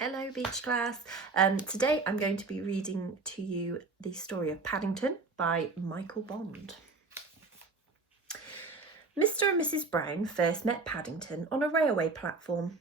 Hello Beach Class. Today I'm going to be reading to you the story of Paddington by Michael Bond. Mr. and Mrs. Brown first met Paddington on a railway platform.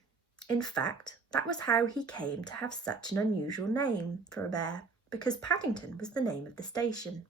In fact, that was how he came to have such an unusual name for a bear, because Paddington was the name of the station.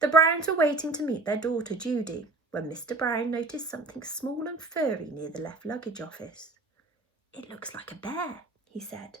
The Browns were waiting to meet their daughter Judy when Mr. Brown noticed something small and furry near the left luggage office. "It looks like a bear," he said.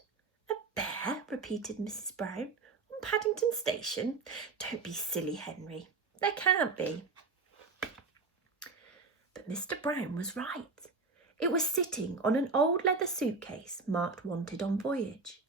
"A bear?" repeated Mrs. Brown. "On Paddington Station? Don't be silly, Henry. There can't be." But Mr. Brown was right. It was sitting on an old leather suitcase marked "Wanted on Voyage,"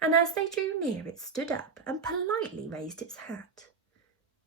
and as they drew near it stood up and politely raised its hat.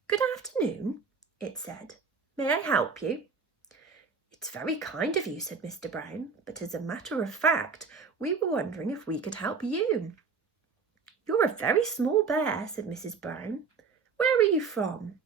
"Good afternoon," it said. "May I help you?" "It's very kind of you," said Mr. Brown, "but as a matter of fact, we were wondering if we could help you." "You're a very small bear," said Mrs. Brown. "Where are you from?"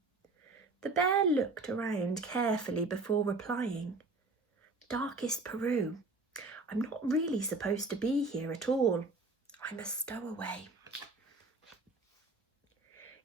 The bear looked around carefully before replying. "Darkest Peru. I'm not really supposed to be here at all. I'm a stowaway."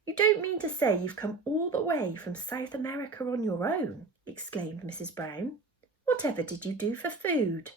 "You don't mean to say you've come all the way from South America on your own?" exclaimed Mrs. Brown. "Whatever did you do for food?"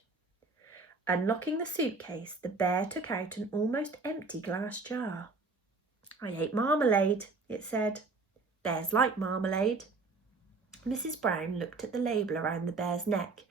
Unlocking the suitcase, the bear took out an almost empty glass jar. "I ate marmalade," it said. "Bears like marmalade." Mrs. Brown looked at the label around the bear's neck.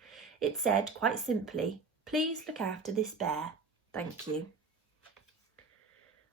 It said quite simply, "Please look after this bear. Thank you."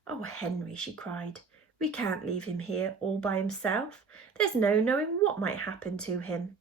"Oh, Henry," she cried, "we can't leave him here all by himself. There's no knowing what might happen to him.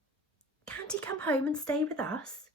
Can't he come home and stay with us?"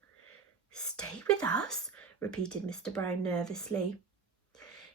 "Stay with us?" repeated Mr. Brown nervously.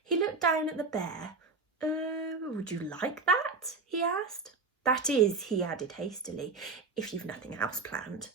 He looked down at the bear. Would you like that?" he asked. "That is," he added hastily, "if you've nothing else planned."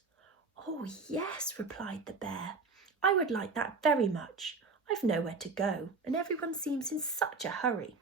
"Oh, yes," replied the bear. "I would like that very much. I've nowhere to go, and everyone seems in such a hurry."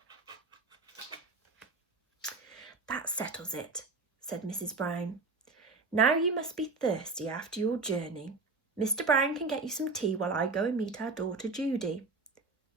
"That settles it," said Mrs. Brown. "Now you must be thirsty after your journey. Mr. Brown can get you some tea while I go and meet our daughter Judy."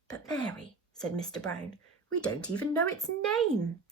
"But Mary," said Mr. Brown, "we don't even know its name."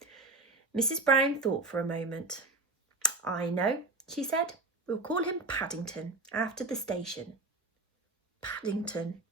Mrs. Brown thought for a moment. "I know," she said. "We'll call him Paddington, after the station." Paddington.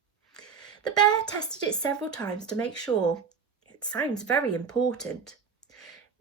The bear tested it several times to make sure. "It sounds very important."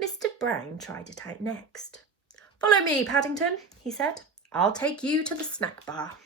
Mr. Brown tried it out next. "Follow me, Paddington," he said. "I'll take you to the snack bar."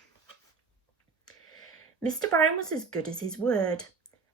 Mr. Brown was as good as his word.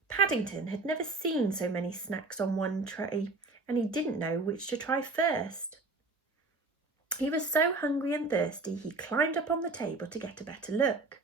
Paddington had never seen so many snacks on one tray, and he didn't know which to try first. He was so hungry and thirsty he climbed up on the table to get a better look.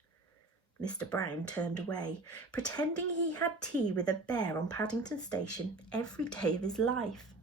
Mr. Brown turned away, pretending he had tea with a bear on Paddington Station every day of his life.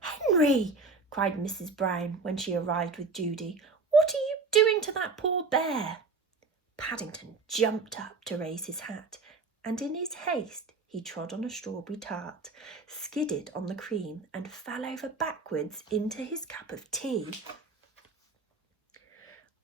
"Henry!" cried Mrs. Brown when she arrived with Judy. "What are you doing to that poor bear?" Paddington jumped up to raise his hat, and in his haste he trod on a strawberry tart, skidded on the cream, and fell over backwards into his cup of tea.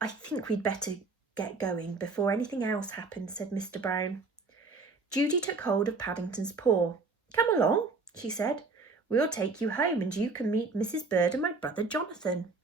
"I think we'd better get going before anything else happens," said Mr. Brown. Judy took hold of Paddington's paw. "Come along," she said. "We'll take you home and you can meet Mrs. Bird and my brother Jonathan."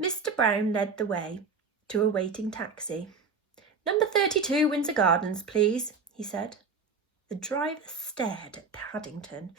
Mr. Brown led the way to a waiting taxi. "Number 32 Windsor Gardens, please," he said. The driver stared at Paddington.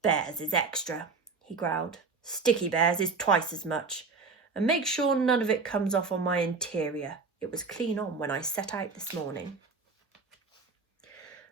"Bears is extra," he growled. "Sticky bears is twice as much. And make sure none of it comes off on my interior. It was clean on when I set out this morning."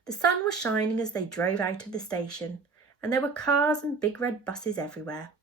The sun was shining as they drove out of the station, and there were cars and big red buses everywhere.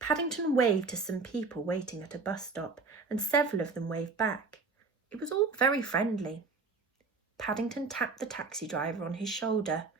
Paddington waved to some people waiting at a bus stop, and several of them waved back. It was all very friendly. Paddington tapped the taxi driver on his shoulder.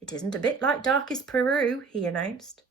"It isn't a bit like Darkest Peru," he announced.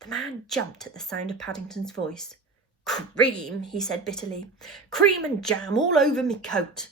The man jumped at the sound of Paddington's voice. "Cream," he said bitterly. "Cream and jam all over me coat."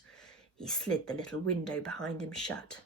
He slid the little window behind him shut.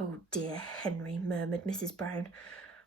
"Oh dear, Henry," murmured Mrs. Brown.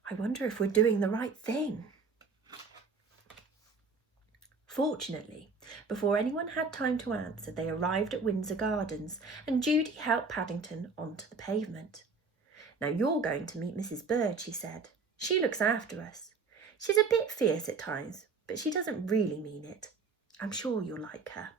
"I wonder if we're doing the right thing." Fortunately, before anyone had time to answer, they arrived at Windsor Gardens, and Judy helped Paddington onto the pavement. "Now you're going to meet Mrs. Bird," she said. "She looks after us. She's a bit fierce at times, but she doesn't really mean it. I'm sure you'll like her."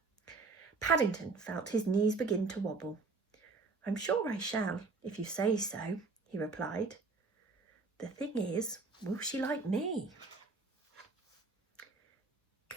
Paddington felt his knees begin to wobble. "I'm sure I shall, if you say so," he replied. "The thing is, will she like me?"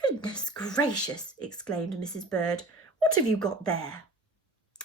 "Goodness gracious!" exclaimed Mrs. Bird. "What have you got there?"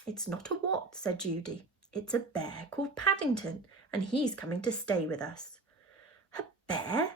"It's not a what," said Judy. "It's a bear called Paddington, and he's coming to stay with us." "A bear?"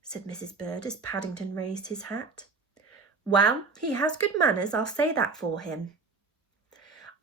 said Mrs. Bird as Paddington raised his hat. "Well, he has good manners, I'll say that for him."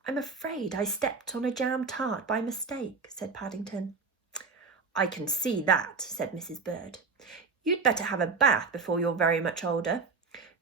"I'm afraid I stepped on a jam tart by mistake," said Paddington. "I can see that," said Mrs. Bird. "You'd better have a bath before you're very much older.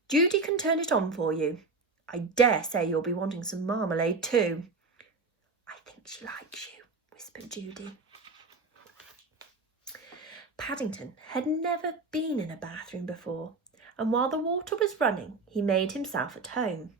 Judy can turn it on for you. I dare say you'll be wanting some marmalade too." "I think she likes you," whispered Judy. Paddington had never been in a bathroom before, and while the water was running, he made himself at home.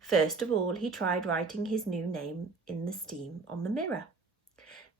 First of all, he tried writing his new name in the steam on the mirror.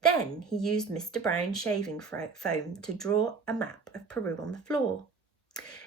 Then he used Mr. Brown's shaving foam to draw a map of Peru on the floor.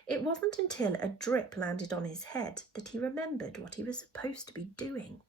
It wasn't until a drip landed on his head that he remembered what he was supposed to be doing.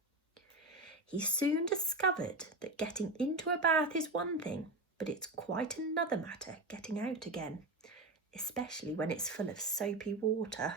He soon discovered that getting into a bath is one thing, but it's quite another matter getting out again, especially when it's full of soapy water.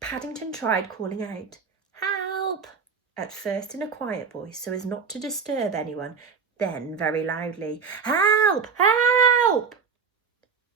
Paddington tried calling out, "Help!" at first in a quiet voice so as not to disturb anyone, then very loudly, "Help! Help!"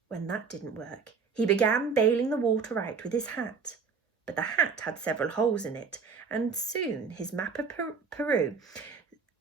When that didn't work, he began bailing the water out with his hat. But the hat had several holes in it, and soon his map of Peru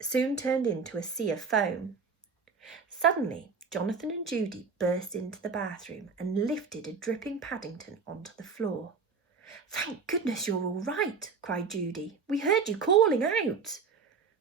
soon turned into a sea of foam. Suddenly, Jonathan and Judy burst into the bathroom and lifted a dripping Paddington onto the floor. "Thank goodness you're all right," cried Judy. "We heard you calling out."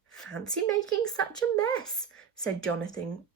"Fancy making such a mess," said Jonathan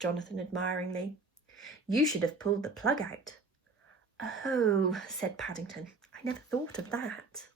admiringly. "You should have pulled the plug out." "Oh," said Paddington, "I never thought of that."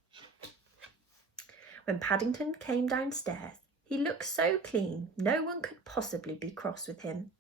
When Paddington came downstairs, he looked so clean no one could possibly be cross with him.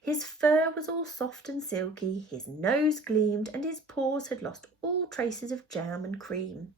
His fur was all soft and silky, his nose gleamed, and his paws had lost all traces of jam and cream.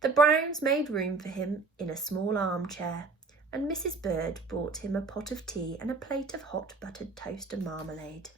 The Browns made room for him in a small armchair, and Mrs. Bird brought him a pot of tea and a plate of hot buttered toast and marmalade.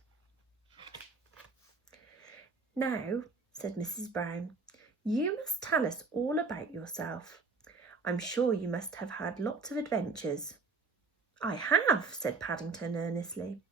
"Now," said Mrs. Brown, "you must tell us all about yourself. I'm sure you must have had lots of adventures." "I have," said Paddington earnestly.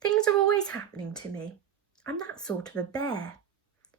"Things are always happening to me. I'm that sort of a bear."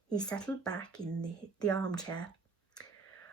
He settled back in the armchair.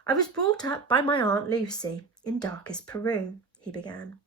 "I was brought up by my Aunt Lucy in darkest Peru," he began,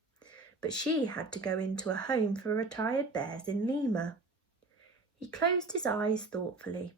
"but she had to go into a home for retired bears in Lima." He closed his eyes thoughtfully,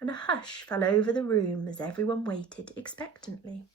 and a hush fell over the room as everyone waited expectantly.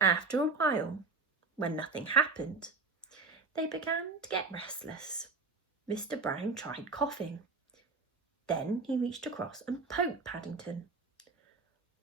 After a while, when nothing happened, they began to get restless. Mr. Brown tried coughing. Then he reached across and poked Paddington.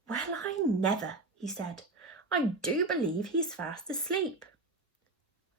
"Well, I never," he said. "I do believe he's fast asleep."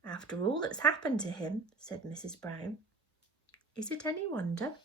"After all that's happened to him," said Mrs. Brown. "Is it any wonder?"